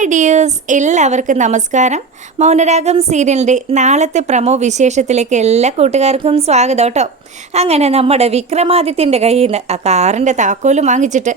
Hi dears, എല്ലാവർക്കും നമസ്കാരം. മൗനരാഗം സീരിയലിൻ്റെ നാളത്തെ പ്രമോ വിശേഷത്തിലേക്ക് എല്ലാ കൂട്ടുകാർക്കും സ്വാഗതം കേട്ടോ. അങ്ങനെ നമ്മുടെ വിക്രമാദിത്യൻ്റെ കയ്യിൽ നിന്ന് ആ കാറിൻ്റെ താക്കോലും വാങ്ങിച്ചിട്ട്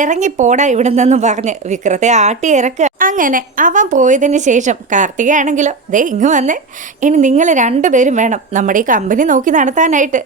ഇറങ്ങിപ്പോടാ ഇവിടെ നിന്നും പറഞ്ഞ് വിക്രത്തെ ആട്ടി ഇറക്കുക. അങ്ങനെ അവൻ പോയതിന് ശേഷം കാർത്തികയാണെങ്കിലോ ദേ ഇങ്ങ് വന്നേ, ഇനി നിങ്ങൾ രണ്ടുപേരും വേണം നമ്മുടെ ഈ കമ്പനി നോക്കി നടത്താനായിട്ട്.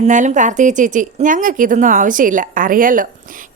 എന്നാലും കാർത്തിക ചേച്ചി, ഞങ്ങൾക്ക് ഇതൊന്നും ആവശ്യമില്ല, അറിയാലോ.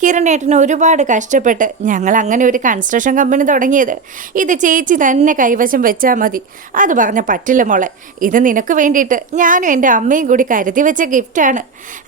കിരണേട്ടന് ഒരുപാട് കഷ്ടപ്പെട്ട് ഞങ്ങൾ അങ്ങനെ ഒരു കൺസ്ട്രക്ഷൻ കമ്പനി തുടങ്ങിയത്. ഇത് ചേച്ചി തന്നെ കൈവശം വെച്ചാൽ മതി. അത് പറഞ്ഞ പറ്റില്ല മോളെ, ഇത് നിനക്ക് വേണ്ടിയിട്ട് ഞാനും എൻ്റെ അമ്മയും കൂടി കരുതി വെച്ച ഗിഫ്റ്റാണ്.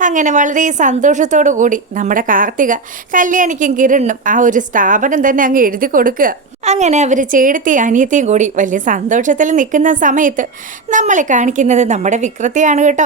അങ്ങനെ വളരെ സന്തോഷത്തോടു കൂടി നമ്മുടെ കാർത്തിക കല്യാണിക്കും കിരണിനും ആ ഒരു സ്ഥാപനം തന്നെ അങ്ങ് എഴുതി കൊടുക്കുക. അങ്ങനെ അവർ ചേടത്തെയും അനിയത്തെയും കൂടി വലിയ സന്തോഷത്തിൽ നിൽക്കുന്ന സമയത്ത് നമ്മളെ കാണിക്കുന്നത് നമ്മുടെ വിക്രത്തെയാണ് കേട്ടോ.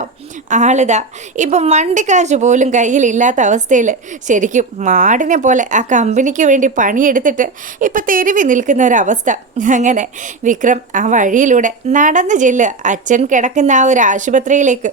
ആളിതാ ഇപ്പം വണ്ടിക്കാശ് പോലും കയ്യിലില്ലാത്ത അവസ്ഥയിൽ ശരിക്കും മാടിനെ പോലെ ആ കമ്പനിക്ക് വേണ്ടി പണിയെടുത്തിട്ട് ഇപ്പം തെരുവി നിൽക്കുന്ന ഒരവസ്ഥ. അങ്ങനെ വിക്രം ആ വഴിയിലൂടെ നടന്നു ചെല്ലുക അച്ഛൻ കിടക്കുന്ന ആ ഒരു ആശുപത്രിയിലേക്ക്.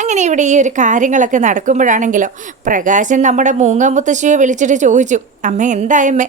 അങ്ങനെ ഇവിടെ ഈ ഒരു കാര്യങ്ങളൊക്കെ നടക്കുമ്പോഴാണെങ്കിലോ പ്രകാശൻ നമ്മുടെ മൂങ്ങാമുത്തശ്ശിയെ വിളിച്ചിട്ട് ചോദിച്ചു, അമ്മ എന്തായമ്മേ,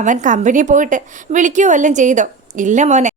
അവൻ കമ്പനി പോയിട്ട് വിളിക്കുകയോ വല്ലതും ചെയ്തോ? ഇല്ല മോനെ,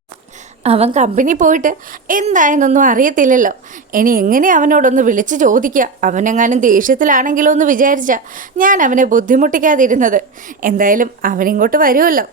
അവൻ കമ്പനി പോയിട്ട് എന്തായെന്നൊന്നും അറിയത്തില്ലല്ലോ. ഇനി എങ്ങനെ അവനോടൊന്ന് വിളിച്ച് ചോദിക്കുക? അവനെങ്ങാനും ദേഷ്യത്തിലാണെങ്കിലോ എന്ന് വിചാരിച്ചാൽ ഞാൻ അവനെ ബുദ്ധിമുട്ടിക്കാതിരുന്നത്. എന്തായാലും അവനിങ്ങോട്ട് വരുമല്ലോ.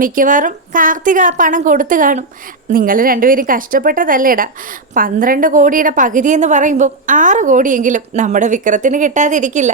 മിക്കവാറും കാർത്തിക ആ പണം കൊടുത്തു കാണും. നിങ്ങൾ രണ്ടുപേരും കഷ്ടപ്പെട്ടതല്ലേടാ. 12 കോടിയുടെ പകുതി എന്ന് പറയുമ്പോൾ 6 കോടിയെങ്കിലും നമ്മുടെ വിക്രത്തിന് കിട്ടാതിരിക്കില്ല.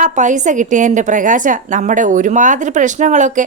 ആ പൈസ കിട്ടിയ എൻ്റെ പ്രകാശ നമ്മുടെ ഒരുമാതിരി പ്രശ്നങ്ങളൊക്കെ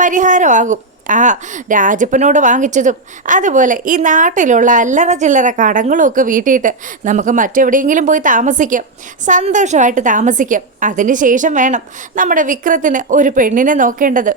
പരിഹാരമാകും. ആ രാജപ്പനോട് വാങ്ങിച്ചതും അതുപോലെ ഈ നാട്ടിലുള്ള അല്ലറ ചില്ലറ കടങ്ങളും ഒക്കെ വീട്ടിയിട്ട് നമുക്ക് മറ്റെവിടെയെങ്കിലും പോയി താമസിക്കാം, സന്തോഷമായിട്ട് താമസിക്കാം. അതിന് ശേഷം വേണം നമ്മുടെ വിക്രത്തിന് ഒരു പെണ്ണിനെ നോക്കേണ്ടത്.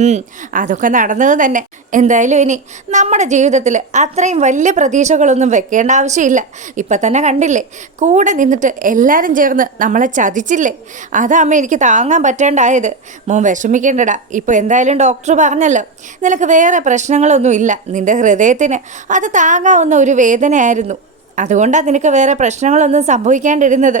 അതൊക്കെ നടന്നത് തന്നെ. എന്തായാലും ഇനി നമ്മുടെ ജീവിതത്തിൽ അത്രയും വലിയ പ്രതീക്ഷകളൊന്നും വെക്കേണ്ട ആവശ്യമില്ല. ഇപ്പം തന്നെ കണ്ടില്ലേ, കൂടെ നിന്നിട്ട് എല്ലാവരും ചേർന്ന് നമ്മളെ ചതിച്ചില്ലേ? അതാമ്മ എനിക്ക് താങ്ങാൻ പറ്റേണ്ടായത്. മോൻ വിഷമിക്കേണ്ടടാ. ഇപ്പോൾ എന്തായാലും ഡോക്ടർ പറഞ്ഞല്ലോ, നിനക്ക് വേറെ പ്രശ്നങ്ങളൊന്നും ഇല്ല. നിൻ്റെ ഹൃദയത്തിന് അത് താങ്ങാവുന്ന ഒരു വേദനയായിരുന്നു. അതുകൊണ്ടാണ് നിനക്ക് വേറെ പ്രശ്നങ്ങളൊന്നും സംഭവിക്കാണ്ടിരുന്നത്.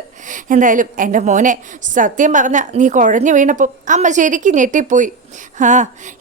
എന്തായാലും എൻ്റെ മോനെ, സത്യം പറഞ്ഞാൽ നീ കുഴഞ്ഞു വീണപ്പോൾ അമ്മ ശരിക്കും ഞെട്ടിപ്പോയി.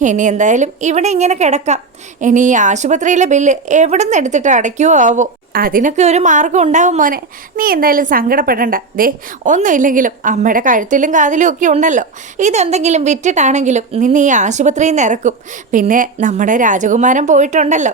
ഇനി എന്തായാലും ഇവിടെ ഇങ്ങനെ കിടക്കാം. ഇനി ഈ ആശുപത്രിയിലെ ബില്ല് എവിടെ നിന്ന് എടുത്തിട്ട് അടയ്ക്കുമോ ആവോ? അതിനൊക്കെ ഒരു മാർഗം ഉണ്ടാവും മോനെ. നീ എന്തായാലും സങ്കടപ്പെടണ്ട. ദേ ഒന്നുമില്ലെങ്കിലും അമ്മയുടെ കഴുത്തിലും കാതിലും ഒക്കെ ഉണ്ടല്ലോ. ഇതെന്തെങ്കിലും വിറ്റിട്ടാണെങ്കിലും നിന്നെ ഈ ആശുപത്രിയിൽ നിന്ന് ഇറക്കും. പിന്നെ നമ്മുടെ രാജകുമാരൻ പോയിട്ടുണ്ടല്ലോ,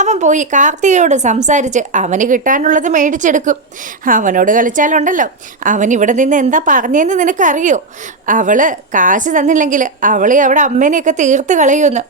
അവൻ പോയി കാർത്തികയോട് സംസാരിച്ച് അവന് കിട്ടാനുള്ളത് മേടിച്ചെടുക്കും. അവനോട് കളിച്ചാലുണ്ടല്ലോ, അവൻ ഇവിടെ നിന്ന് എന്താ പറഞ്ഞതെന്ന് നിനക്കറിയോ? അവള് കാശ് തന്നില്ലെങ്കിൽ അവളെ അവിടെ അമ്മേനെയൊക്കെ തീർത്ത് കളയുമെന്ന്.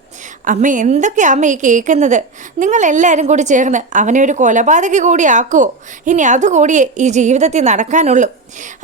അമ്മ എന്തൊക്കെയാ അമ്മ ഈ കേൾക്കുന്നത്? നിങ്ങളെല്ലാവരും കൂടി ചേർന്ന് അവനെ ഒരു കൊലപാതക കൂടി ആക്കുമോ? ഇനി അതുകൂടിയേ ഈ ജീവിതത്തിൽ നടക്കാനുള്ളൂ.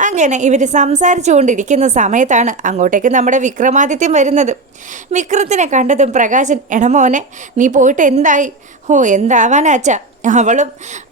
അങ്ങനെ ഇവർ സംസാരിച്ചു കൊണ്ടിരിക്കുന്ന സമയത്താണ് അങ്ങോട്ടേക്ക് നമ്മുടെ വിക്രമാദിത്യം വരുന്നത്. വിക്രത്തിനെ കണ്ടതും പ്രകാശൻ, എടമോനെ നീ പോയിട്ട് എന്തായി? എന്താവാനാച്ചാ? അവളും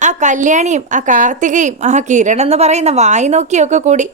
ആ കല്യാണിയും ആ കാർത്തികയും ആ കിരൺ എന്ന് പറയുന്ന വായി നോക്കിയൊക്കെ കൂടി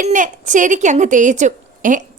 എന്നെ ശരിക്കും അങ്ങ് തേച്ചു.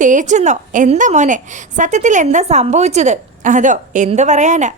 തേച്ചെന്നോ? എന്താ മോനെ, സത്യത്തിൽ എന്താ സംഭവിച്ചത്? അതോ എന്ത് പറയാനാ,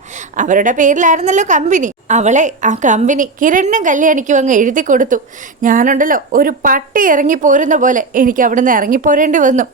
അവരുടെ പേരിലായിരുന്നല്ലോ കമ്പനി. അവളെ ആ കമ്പനി കിരണിനും കല്യാണിക്കും അങ്ങ് എഴുതി കൊടുത്തു. ഞാനുണ്ടല്ലോ ഒരു പട്ടി ഇറങ്ങിപ്പോരുന്ന പോലെ എനിക്ക് അവിടുന്ന് ഇറങ്ങിപ്പോരേണ്ടി വന്നു.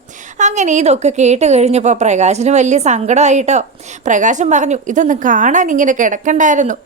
അങ്ങനെ ഇതൊക്കെ കേട്ട് കഴിഞ്ഞപ്പോൾ പ്രകാശന് വലിയ സങ്കടമായിട്ടോ. പ്രകാശൻ പറഞ്ഞു, ഇതൊന്നും കാണാൻ ഇങ്ങനെ കിടക്കണ്ടായിരുന്നു,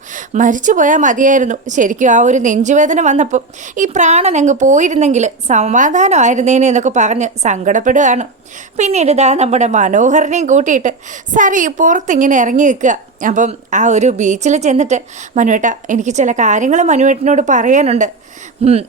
മരിച്ചു പോയാൽ മതിയായിരുന്നു. ശരിക്കും ആ ഒരു നെഞ്ചുവേദന വന്നപ്പോൾ ഈ പ്രാണൻ അങ്ങ് പോയിരുന്നെങ്കിൽ സമാധാനമായിരുന്നേനെ എന്നൊക്കെ പറഞ്ഞ് സങ്കടപ്പെടുകയാണ്. പിന്നീട് ഇതാ നമ്മുടെ മനോഹരനെയും കൂട്ടിയിട്ട് സരി പുറത്തിങ്ങനെ ഇറങ്ങി നിൽക്കുക. അപ്പം ആ ഒരു ബീച്ചിൽ ചെന്നിട്ട്, മനുവേട്ട എനിക്ക് ചില കാര്യങ്ങൾ മനുവേട്ടനോട് പറയാനുണ്ട്.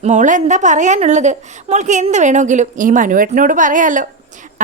മോള് എന്താ പറയാനുള്ളത്? മോൾക്ക് എന്ത് വേണമെങ്കിലും ഈ മനുവേട്ടനോട് പറയാമല്ലോ.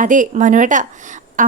അതെ മനുവേട്ട,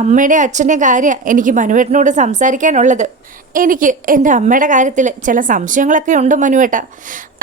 അമ്മയുടെ അച്ഛൻ്റെ കാര്യം എനിക്ക് മനുവേട്ടനോട് സംസാരിക്കാനുള്ളത്. എനിക്ക് എൻ്റെ അമ്മയുടെ കാര്യത്തിൽ ചില സംശയങ്ങളൊക്കെ ഉണ്ട് മനുവേട്ട.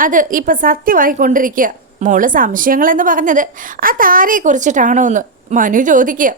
അത് ഇപ്പം സത്യമായിക്കൊണ്ടിരിക്കുക. മോള് സംശയങ്ങളെന്ന് പറഞ്ഞത് ആ താരയെക്കുറിച്ചിട്ടാണോ എന്ന് മനു ചോദിക്കുക.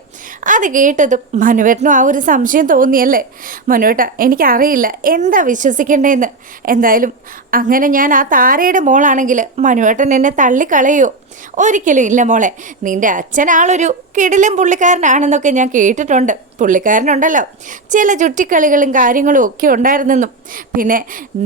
അത് കേട്ടതും മനുവേട്ടനും ആ ഒരു സംശയം തോന്നിയല്ലേ? മനുവേട്ട എനിക്കറിയില്ല എന്താ വിശ്വസിക്കേണ്ടതെന്ന്. എന്തായാലും അങ്ങനെ ഞാൻ ആ താരയുടെ മോളാണെങ്കിൽ മനുവേട്ടൻ എന്നെ തള്ളിക്കളയോ? ഒരിക്കലും ഇല്ല മോളെ. നിൻ്റെ അച്ഛനാളൊരു കിടിലൻ പുള്ളിക്കാരനാണെന്നൊക്കെ ഞാൻ കേട്ടിട്ടുണ്ട്. പുള്ളിക്കാരനുണ്ടല്ലോ ചില ചുറ്റിക്കളികളും കാര്യങ്ങളും ഒക്കെ ഉണ്ടായിരുന്നെന്നും, പിന്നെ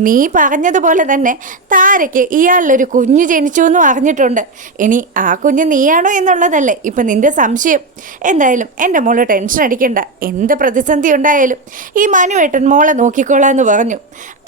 നീ പറഞ്ഞതുപോലെ തന്നെ താരയ്ക്ക് ഇയാളിലൊരു കുഞ്ഞ് ജനിച്ചു എന്നും അറിഞ്ഞിട്ടുണ്ട്. ഇനി ആ കുഞ്ഞ് നീയാണോ എന്നുള്ളതല്ലേ ഇപ്പം നിൻ്റെ സംശയം. എന്തായാലും എൻ്റെ മോള് ടെൻഷൻ അടിക്കണ്ട. എന്ത് പ്രതിസന്ധി ഉണ്ടായാലും ഈ മനുവേട്ടൻ മോളെ നോക്കിക്കോളാമെന്ന് പറഞ്ഞു.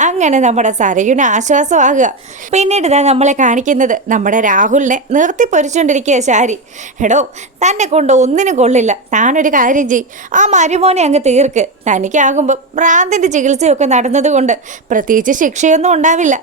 അങ്ങനെ നമ്മുടെ സരയുന് ആശ്വാസമാകുക. പിന്നീട് ഇതാ നമ്മളെ കാണിക്കുന്നത് നമ്മുടെ രാഹുലിനെ നിർത്തിപ്പൊരിച്ചുകൊണ്ടിരിക്കുക ശാരി. എടോ, തന്നെ കൊണ്ട് ഒന്നിനും കൊള്ളില്ല. താനൊരു കാര്യം ചെയ്യും, ആ മരുമോനെ അങ്ങ് തീർക്ക്. തനിക്കാകുമ്പോൾ ഭ്രാന്തിൻ്റെ ചികിത്സയൊക്കെ നടന്നതുകൊണ്ട് പ്രത്യേകിച്ച് ശിക്ഷയൊന്നും ഉണ്ടാവില്ല.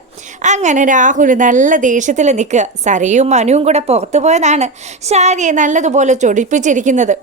അങ്ങനെ രാഹുൽ നല്ല ദേഷ്യത്തിൽ നിൽക്കുക. സരയും മനുവും കൂടെ പുറത്തു പോയതാണ് ശാരിയെ നല്ലതുപോലെ ചൊടിപ്പിച്ചിരിക്കുന്നത്.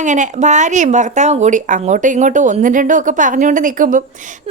അങ്ങനെ ഭാര്യയും ഭർത്താവും കൂടി അങ്ങോട്ടും ഇങ്ങോട്ടും ഒന്നും രണ്ടും ഒക്കെ പറഞ്ഞുകൊണ്ട് നിൽക്കുമ്പം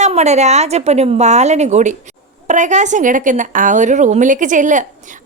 നമ്മുടെ രാജപ്പനും ബാലനും കൂടി പ്രകാശം കിടക്കുന്ന ആ ഒരു റൂമിലേക്ക് ചെല്ലുക.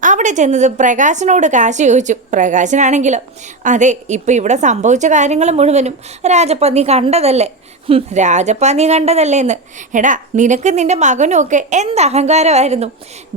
അവിടെ ചെന്നത് പ്രകാശനോട് കാശ് ചോദിച്ചു. പ്രകാശനാണെങ്കിലോ, അതെ, ഇപ്പം ഇവിടെ സംഭവിച്ച കാര്യങ്ങൾ മുഴുവനും രാജപ്പ നീ കണ്ടതല്ലേ? രാജപ്പ നീ കണ്ടതല്ലേ എന്ന്. എടാ, നിനക്ക് നിൻ്റെ മകനും ഒക്കെ എന്ത് അഹങ്കാരമായിരുന്നു.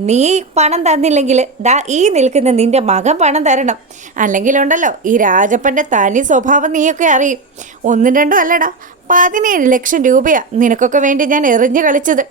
നീ പണം തന്നില്ലെങ്കിൽ ദാ ഈ നിൽക്കുന്ന നിൻ്റെ മകൻ പണം തരണം. അല്ലെങ്കിലുണ്ടല്ലോ ഈ രാജപ്പൻ്റെ തനി സ്വഭാവം നീയൊക്കെ അറിയും. ഒന്നും രണ്ടും അല്ലടാ, 17 ലക്ഷം രൂപയാണ് നിനക്കൊക്കെ വേണ്ടി ഞാൻ എറിഞ്ഞു കളിച്ചത്.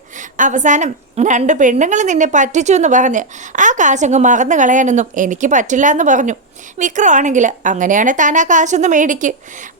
അവസാനം 2 പെണ്ണുങ്ങൾ നിന്നെ പറ്റിച്ചു എന്ന് പറഞ്ഞ് ആ കാശങ്ങ് മറന്നു കളയാനൊന്നും എനിക്ക് പറ്റില്ല എന്ന് പറഞ്ഞു. വിക്രമാണെങ്കിൽ അങ്ങനെയാണ് താൻ ആ കാശൊന്ന് മേടിക്ക്.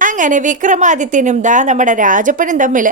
അങ്ങനെ വിക്രമാദിത്യനും ദാ നമ്മുടെ രാജപ്പനും തമ്മിൽ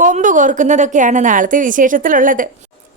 കൊമ്പ് കോർക്കുന്നതൊക്കെയാണ് നാളത്തെ വിശേഷത്തിലുള്ളത്.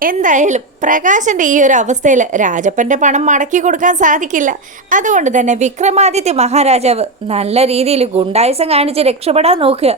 എന്തായാലും പ്രകാശൻ്റെ ഈ ഒരു അവസ്ഥയിൽ രാജപ്പൻ്റെ പണം മടക്കി കൊടുക്കാൻ സാധിക്കില്ല. അതുകൊണ്ട് തന്നെ വിക്രമാദിത്യ മഹാരാജാവ് നല്ല രീതിയിൽ ഗുണ്ടായുസം കാണിച്ച് രക്ഷപ്പെടാൻ നോക്കുക.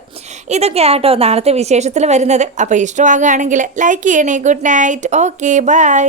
ഇതൊക്കെ ആട്ടോ നാളത്തെ വിശേഷത്തിൽ വരുന്നത്. അപ്പോൾ ഇഷ്ടമാകുകയാണെങ്കിൽ ലൈക്ക് ചെയ്യണേ. Good night. Okay, by.